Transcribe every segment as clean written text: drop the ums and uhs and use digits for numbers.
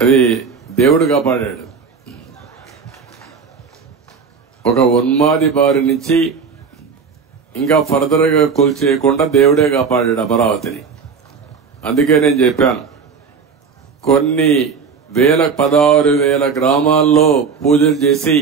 అది దేవుడు కాపాడాడు. ఒక ఉన్మాది బారి నుంచి ఇంకా ఫర్దర్ గా కూల్చేయకుండా దేవుడే కాపాడాడు అమరావతిని. అందుకే నేను చెప్పాను, కొన్ని 16,000 గ్రామాల్లో పూజలు చేసి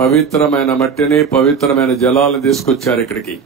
పవిత్రమైన మట్టిని, పవిత్రమైన జలాలను తీసుకొచ్చారు ఇక్కడికి.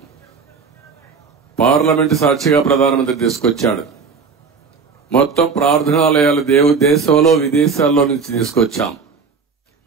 పార్లమెంటు సాక్షిగా ప్రధానమంత్రి తీసుకొచ్చాడు. మొత్తం ప్రార్థనాలయాలు దేశంలో విదేశాల్లో నుంచి తీసుకొచ్చాం.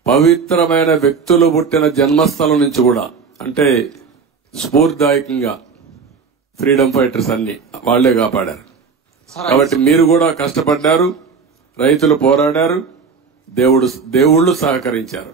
పవిత్రమైన వ్యక్తులు పుట్టిన జన్మస్థలం నుంచి కూడా, అంటే స్ఫూర్తిదాయకంగా ఫ్రీడమ్ ఫైటర్స్ అన్ని వాళ్లే కాపాడారు. కాబట్టి మీరు కూడా కష్టపడ్డారు, రైతులు పోరాడారు, దేవుళ్ళు సహకరించారు.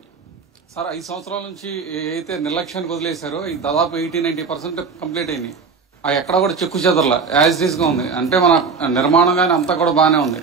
సార్ 5 సంవత్సరాల నుంచి అయితే నిర్లక్ష్యానికి వదిలేశారో దాదాపు 80-90% కంప్లీట్ అయినాయి. ఎక్కడ కూడా చెక్కు చెదరలా యాజ్ ఇట్ ఈస్ గా ఉంది. అంటే మన నిర్మాణం గానీ అంతా కూడా బాగానే ఉంది.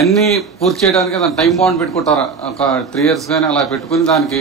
అన్ని పూర్తి చేయడానికి దాని టైం బాండ్ పెట్టుకుంటారా? ఒక 3 years గానీ అలా పెట్టుకుని దానికి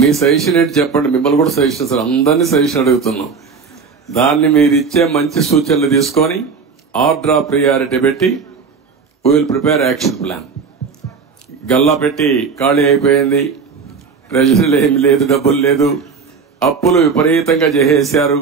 మీ సజెషన్ ఏంటి చెప్పండి. మిమ్మల్ని కూడా సజెషన్ సార్, అందరినీ సజెషన్ అడుగుతున్నాం. దాన్ని మీరు ఇచ్చే మంచి సూచనలు తీసుకొని ఆర్డర్ ఆఫ్ ప్రియారిటీ పెట్టి we will prepare action plan. Galla పెట్టి ఖాళీ అయిపోయింది, ప్రజలు ఏమి లేదు, డబ్బులు లేదు, అప్పులు విపరీతంగా చేసేశారు.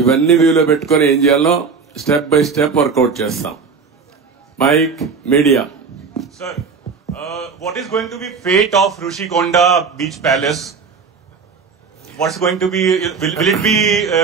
ఇవన్నీ వ్యూలో పెట్టుకుని ఏం చేయాలో స్టెప్ బై స్టెప్ వర్కౌట్ చేస్తాం. Mike Media sir, what is going to be fate of Rushikonda Beach Palace? What's going to be? Will it be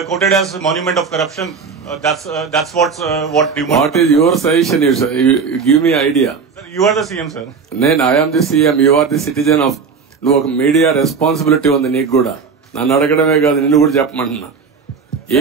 quoted as monument of corruption? That's what you want. What is your suggestion? You give me idea. Sir, you are the CM, sir. I am the CM. You are the citizen of. నువ్వు ఒక media responsibility ఉంది నీకు కూడా. నన్ను అడగడమే కాదు, నిన్ను కూడా చెప్పమంటున్నా.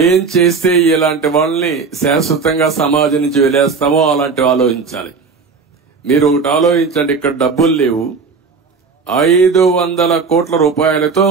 ఏం చేస్తే ఇలాంటి వాళ్ళని శాశ్వతంగా సమాజం నుంచి వెలేస్తామో అలాంటివి ఆలోచించాలి. మీరు ఒకటి ఆలోచించండి, ఇక్కడ డబ్బులు లేవు. 500 కోట్ల రూపాయలతో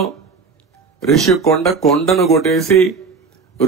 రిషికొండ కొండను కొట్టేసి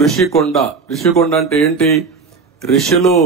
రిషికొండ అంటే ఏంటి? ఋషులు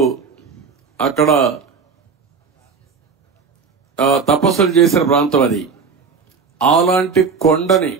అక్కడ తపస్సులు చేసిన ప్రాంతం అది. అలాంటి కొండని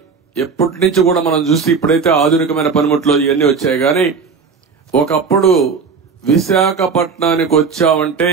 ఎప్పటి నుంచి కూడా మనం చూసి, ఇప్పుడైతే ఆధునికమైన పనిముట్లు ఇవన్నీ వచ్చాయి, కానీ ఒకప్పుడు విశాఖపట్నానికి వచ్చామంటే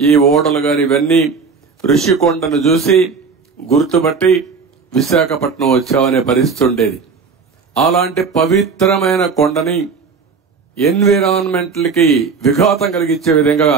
ఈ ఓడలు గాని ఇవన్నీ ఋషికొండను చూసి గుర్తుపట్టి విశాఖపట్నం వచ్చామనే పరిస్థితి ఉండేది. అలాంటి పవిత్రమైన కొండని ఎన్విరాన్మెంట్ కి విఘాతం కలిగించే విధంగా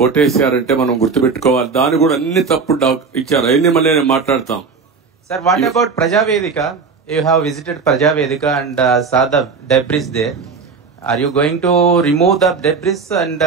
కొట్టేశారంటే మనం గుర్తుపెట్టుకోవాలి. దాని కూడా అన్ని తప్పుడు ఇచ్చారు. అవన్నీ మళ్ళీ నేను మాట్లాడతాం. Sir, what about Prajavedika? You have visited Prajavedika and saw the debris there. Are you going to remove the debris and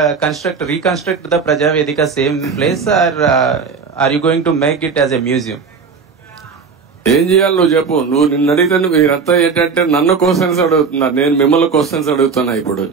reconstruct the Prajavedika same place, or are you going to make it as a museum? ఏం చేయాలి నువ్వు చెప్పు. నువ్వు నిన్ను అడిగితే మీరంతా ఏంటంటే నన్ను క్వశ్చన్స్ అడుగుతున్నారు, నేను మిమ్మల్ని క్వశ్చన్స్ అడుగుతున్నా. ఇప్పుడు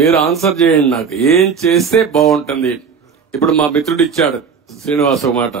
మీరు ఆన్సర్ చేయండి. నాకు ఏం చేస్తే బాగుంటుంది. ఇప్పుడు మా మిత్రుడు ఇచ్చాడు శ్రీనివాస్ ఒక మాట.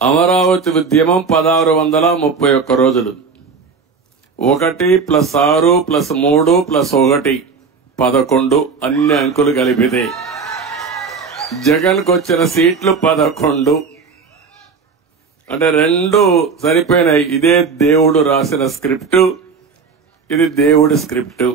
అమరావతి ఉద్యమం 1631 రోజులు. 1 + 6 + 3 + 1 11 అన్ని అంకులు కలిపితే జగన్ కు వచ్చిన సీట్లు 11. అంటే 2 సరిపోయినాయి. ఇదే దేవుడు రాసిన స్క్రిప్ట్, ఇది దేవుడి స్క్రిప్ట్.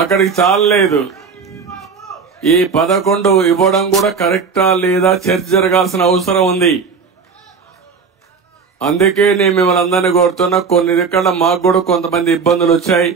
అక్కడికి చాలలేదు. ఈ 11 ఇవ్వడం కూడా కరెక్టా లేదా చర్చ జరగాల్సిన అవసరం ఉంది. అందుకే నేను మిమ్మల్ని అందరినీ కోరుతున్నా. కొన్ని ఇక్కడ మాకు కూడా కొంతమంది ఇబ్బందులు వచ్చాయి.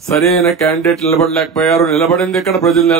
సరైన క్యాండిడేట్ నిలబడలేకపోయారు. నిలబడింది ఇక్కడ ప్రజలు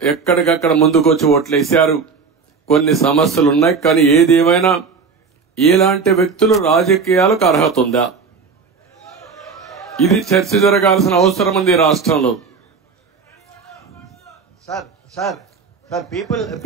ఎక్కడికక్కడ ముందుకు వచ్చి ఓట్లేశారు. కొన్ని సమస్యలు ఉన్నాయి. కానీ ఏది ఏమైనా ఇలాంటి వ్యక్తులు రాజకీయాలకు అర్హత ఉందా? ఇది చర్చ జరగాల్సిన అవసరం ఉంది రాష్ట్రంలో. Sir,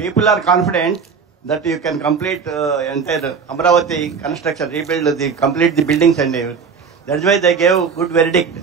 people are confident that you can complete entire Amravati construction, complete the buildings and everything. That's why they gave good verdict.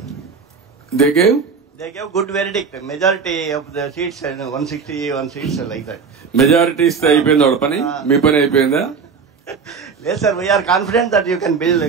They gave good verdict. Majority of the seats, 161 seats like that. Majority ఇస్తే అయిపోయింది వాళ్ళ పని. మీ పని అయిపోయిందా? Yes, sir. We are confident that you can build.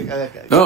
No,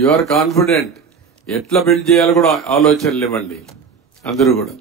you are confident. ఎట్లా build చేయాలో కూడా ఆలోచనలు ఇవ్వండి అందరూ కూడా.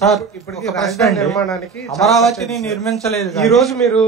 సార్, ఇప్పటికీ రాజధాని నిర్మాణానికి అమరావతిని నిర్మించలేదు. ఈ రోజు మీరు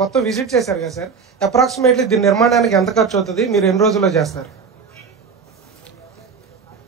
మొత్తం విజిట్ చేశారు కదా సార్, అప్రాక్సిమేట్లీ దీని నిర్మాణానికి ఎంత ఖర్చు అవుతుంది? మీరు ఎన్ని రోజుల్లో చేస్తారు?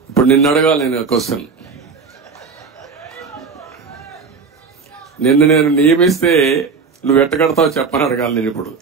ఇప్పుడు నిన్ను అడగాలి నేను క్వశ్చన్. నిన్ను నేను నియమిస్తే నువ్వు ఎట్టగడతావు చెప్పని అడగాలి నేను ఇప్పుడు.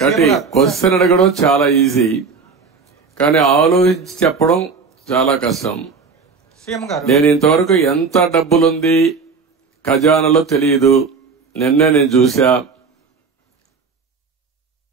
కాబట్టి క్వశ్చన్ అడగడం చాలా ఈజీ, కానీ ఆలోచించి చెప్పడం చాలా కష్టం. సీఎం గారు, నేను ఇంతవరకు ఎంత డబ్బులుంది ఖజానాలో తెలియదు. నిన్నే నేను చూసా.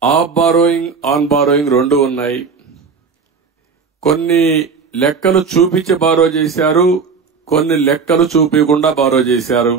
ఆఫ్ బారోయింగ్, ఆన్ బారోయింగ్ రెండు ఉన్నాయి. కొన్ని లెక్కలు చూపించి బారో చేశారు, కొన్ని లెక్కలు చూపించకుండా బారో చేశారు.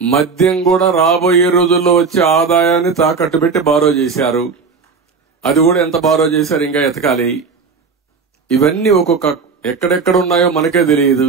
మద్యం కూడా రాబోయే రోజుల్లో వచ్చే ఆదాయాన్ని తాకట్టు పెట్టి బారో చేశారు. అది కూడా ఎంత బారో చేశారు ఇంకా ఎతకాలి. ఇవన్నీ ఒక్కొక్క ఎక్కడెక్కడ ఉన్నాయో మనకే తెలియదు.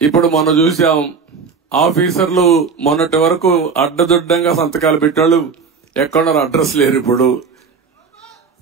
ఇప్పుడు మనం చూసాం, ఆఫీసర్లు మొన్నటి వరకు అడ్డదొడ్డంగా సంతకాలు పెట్టాళ్ళు, ఎక్కడున్నారు అడ్రస్ లేరు. ఇప్పుడు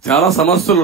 చాలా సమస్యలు